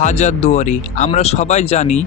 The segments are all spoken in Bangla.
হাজারদুয়ারি। আমরা সবাই জানি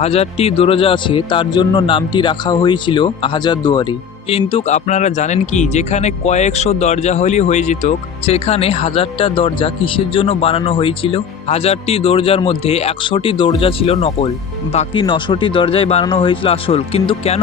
হাজারটি দরজা আছে, তার জন্য নামটি রাখা হয়েছিল হাজারদুয়ারি। কিন্তু আপনারা জানেন কি, যেখানে কয়েকশো দরজা হলেই হয়ে যেত, সেখানে হাজারটা দরজা কিসের জন্য বানানো হয়েছিল? হাজারটি দরজার মধ্যে 100টি দরজা ছিল নকল, বাকি 900টি দরজাই বানানো হয়েছিল আসল। কিন্তু কেন?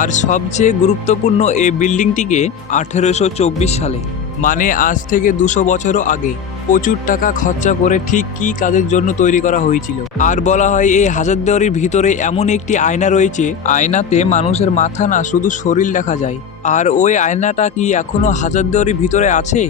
আর সবচেয়ে গুরুত্বপূর্ণ, এই বিল্ডিংটিকে 1824 সালে, মানে আজ থেকে 200 বছরও আগে, প্রচুর টাকা খরচা করে ঠিক কী কাজের জন্য তৈরি করা হয়েছিল। আর বলা হয় এই হাজারদুয়ারির ভিতরে এমন একটি আয়না রয়েছে, আয়নাতে মানুষের মাথা না, শুধু শরীর দেখা যায়। আর ওই আয়নাটা কি এখনো হাজারদুয়ারির ভিতরে আছে?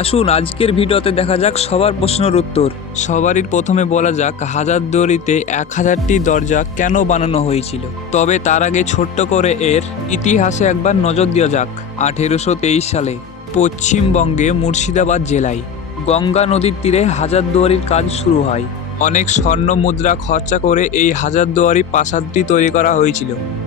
আসুন আজকের ভিডিওতে দেখা যাক সবার প্রশ্নের উত্তর। সবারই প্রথমে বলা যাক হাজারদুয়ারিতে 1000টি দরজা কেন বানানো হয়েছিল। তবে তার আগে ছোট্ট করে এর ইতিহাসে একবার নজর দেওয়া যাক। 1823 সালে পশ্চিমবঙ্গে মুর্শিদাবাদ জেলায় গঙ্গা নদীর তীরে হাজারদুয়ারির কাজ শুরু হয়। অনেক স্বর্ণ মুদ্রা খরচা করে এই হাজারদুয়ারি প্রাসাদটি তৈরি করা হয়েছিল।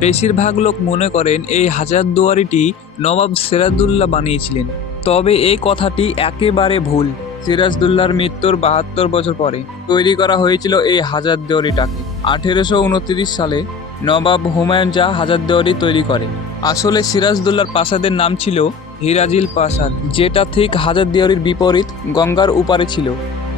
বেশিরভাগ লোক মনে করেন এই হাজারদুয়ারিটি নবাব সিরাজউদ্দৌলা বানিয়েছিলেন। তবে এই কথাটি একেবারে ভুল। সিরাজউদ্দৌলার মৃত্যুর 72 বছর পরে তৈরি করা হয়েছিল এই হাজারদুয়ারিটাকে। 1829 সালে নবাব হুমায়ুন শাহ হাজারদুয়ারি তৈরি করে। আসলে সিরাজউদ্দৌলার প্রাসাদের নাম ছিল হিরাজিল প্রাসাদ, যেটা ঠিক হাজারদুয়ারির বিপরীত গঙ্গার উপারে ছিল।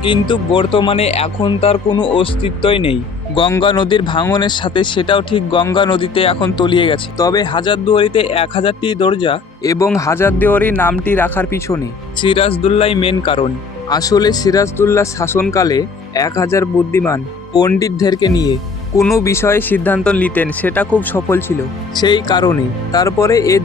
কিন্তু বর্তমানে এখন তার কোনো অস্তিত্বই নেই। গঙ্গা নদীর ভাঙনের সাথে সেটাও ঠিক গঙ্গা নদীতে এখন তলিয়ে গেছে। তবে হাজারদুয়ারিতে 1000টি দরজা এবং হাজারদুয়ারি নামটি রাখার পিছনে সিরাজউদ্দৌলাই মেন কারণ। আসলে সিরাজউদ্দৌলা শাসনকালে 1000 বুদ্ধিমান পণ্ডিতদেরকে নিয়ে কোনো বিষয়ে সিদ্ধান্ত নিতেন, সেটা খুব সফল ছিল। সেই কারণে তারপরে এই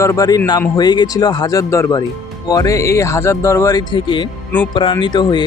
দরবারির নাম হয়ে গেছিল হাজার দরবারি। পরে এই হাজার দরবারি থেকে অনুপ্রাণিত হয়ে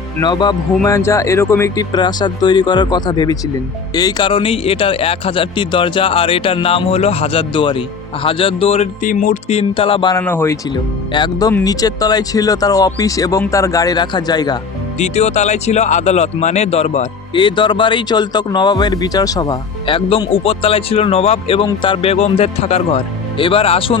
নবাব হুমায়ুন শাহ এরকম একটি প্রাসাদ তৈরি করার কথা ভেবেছিলেন। এই কারণেই এটার 1000টি দরজা, আর এটার নাম হলো হাজারদুয়ারি। হাজারদুয়ারিটি মোট 3 তলা বানানো হয়েছিল। একদম নিচের তলায় ছিল তার অফিস এবং তার গাড়ি রাখার জায়গা। দ্বিতীয় তলায় ছিল আদালত, মানে দরবার। এই দরবারেই চলত নবাবের বিচার সভা। একদম উপরতলায় ছিল নবাব এবং তার বেগমদের থাকার ঘর। এবার আসুন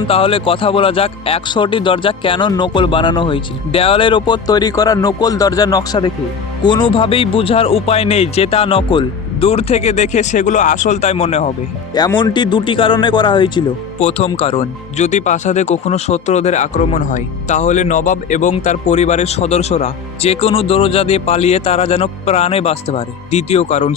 তাহলে কথা বলা যাক 100টি দরজা কেন নকল বানানো হয়েছিল। দেওয়ালের ওপর তৈরি করা নকল দরজার নকশা দেখে কোনোভাবেই বোঝার উপায় নেই যে তা নকল। দূর থেকে দেখে সেগুলো আসল তাই মনে হবে। এমনটি 2টি কারণে করা হয়েছিল। প্রথম কারণ, যদি প্রাসাদে কখনো শত্রুদের আক্রমণ হয়, তাহলে নবাব এবং তার পরিবারের সদস্যরা যে কোনো দরজা দিয়ে পালিয়ে তারা যেন প্রাণে বাঁচতে পারে। দ্বিতীয় কারণ,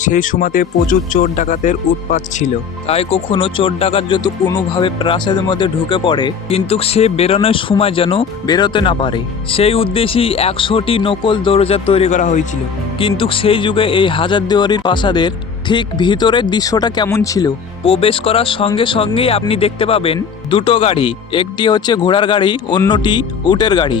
সেই সময়তে প্রচুর চোর ডাকাতের উৎপাত ছিল, তাই কখনো চোর ডাকাত যদি কোনোভাবে প্রাসাদের মধ্যে ঢুকে পড়ে, কিন্তু সে বেরোনোর সময় যেন বেরোতে না পারে, সেই উদ্দেশ্যেই 100টি নকল দরজা তৈরি করা হয়েছিল। কিন্তু সেই যুগে এই হাজারদুয়ারির প্রাসাদের ঠিক ভিতরের দৃশ্যটা কেমন ছিল? প্রবেশ করার সঙ্গে সঙ্গেই আপনি দেখতে পাবেন 2টো গাড়ি, একটি হচ্ছে ঘোড়ার গাড়ি, অন্যটি উটের গাড়ি।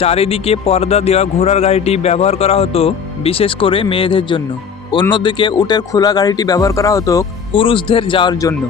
চারিদিকে পর্দা দেওয়া ঘোড়ার গাড়িটি ব্যবহার করা হতো বিশেষ করে মেয়েদের জন্য, অন্যদিকে উটের খোলা গাড়িটি ব্যবহার করা হতো পুরুষদের যাওয়ার জন্য।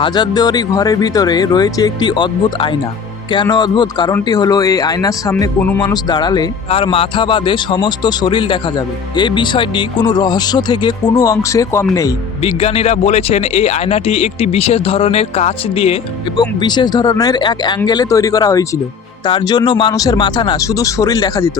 হাজারদুয়ারি ঘরের ভিতরে রয়েছে একটি অদ্ভুত আয়না। কেন অদ্ভুত? কারণটি হলো এই আয়নার সামনে কোনো মানুষ দাঁড়ালে তার মাথা বাদে সমস্ত শরীর দেখা যাবে। এই বিষয়টি কোনো রহস্য থেকে কোনো অংশে কম নেই। বিজ্ঞানীরা বলেছেন এই আয়নাটি একটি বিশেষ ধরনের কাঁচ দিয়ে এবং বিশেষ ধরনের এক অ্যাঙ্গেলে তৈরি করা হয়েছিল। তার জন্য মানুষের মাথা না, শুধু শরীর দেখা যেত।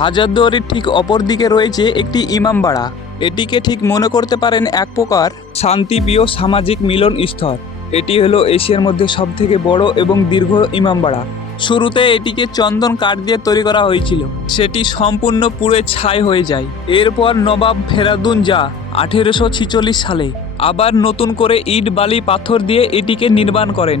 হাজারদুয়ারির ঠিক অপর দিকে রয়েছে একটি ইমামবাড়া। এটিকে ঠিক মনে করতে পারেন এক প্রকার শান্তিপ্রিয় সামাজিক মিলন স্থল। এটি হলো এশিয়ার মধ্যে সবথেকে বড় এবং দীর্ঘ ইমামবাড়া। শুরুতে এটিকে চন্দন কাঠ দিয়ে তৈরি করা হয়েছিল, সেটি সম্পূর্ণ পুড়ে ছাই হয়ে যায়। এরপর নবাব ফেরাদুন শাহ 1846 সালে আবার নতুন করে ইট বালি পাথর দিয়ে এটিকে নির্মাণ করেন।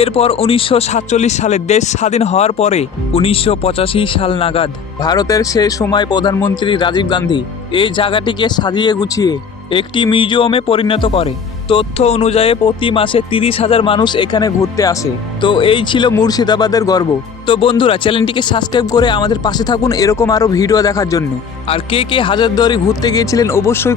এরপর 1947 সালে দেশ স্বাধীন হওয়ার পরে 1985 সাল নাগাদ ভারতের সেই সময় প্রধানমন্ত্রী রাজীব গান্ধী এই জায়গাটিকে সাজিয়ে গুছিয়ে একটি মিউজিয়ামে পরিণত করে। তথ্য অনুযায়ী প্রতি মাসে 30,000 মানুষ এখানে ঘুরতে আসে। তো এই ছিল মুর্শিদাবাদের গর্ব। তো বন্ধুরা, চ্যানেলটিকে সাবস্ক্রাইব করে আমাদের পাশে থাকুন এরকম আরও ভিডিও দেখার জন্য। আর কে কে হাজারদুয়ারি ঘুরতে গিয়েছিলেন অবশ্যই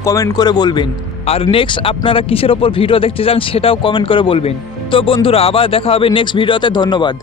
কমেন্ট করে বলবেন। আর নেক্সট আপনারা কিসের ওপর ভিডিও দেখতে চান সেটাও কমেন্ট করে বলবেন। তো বন্ধুরা, আবার দেখা হবে নেক্সট ভিডিওতে। ধন্যবাদ।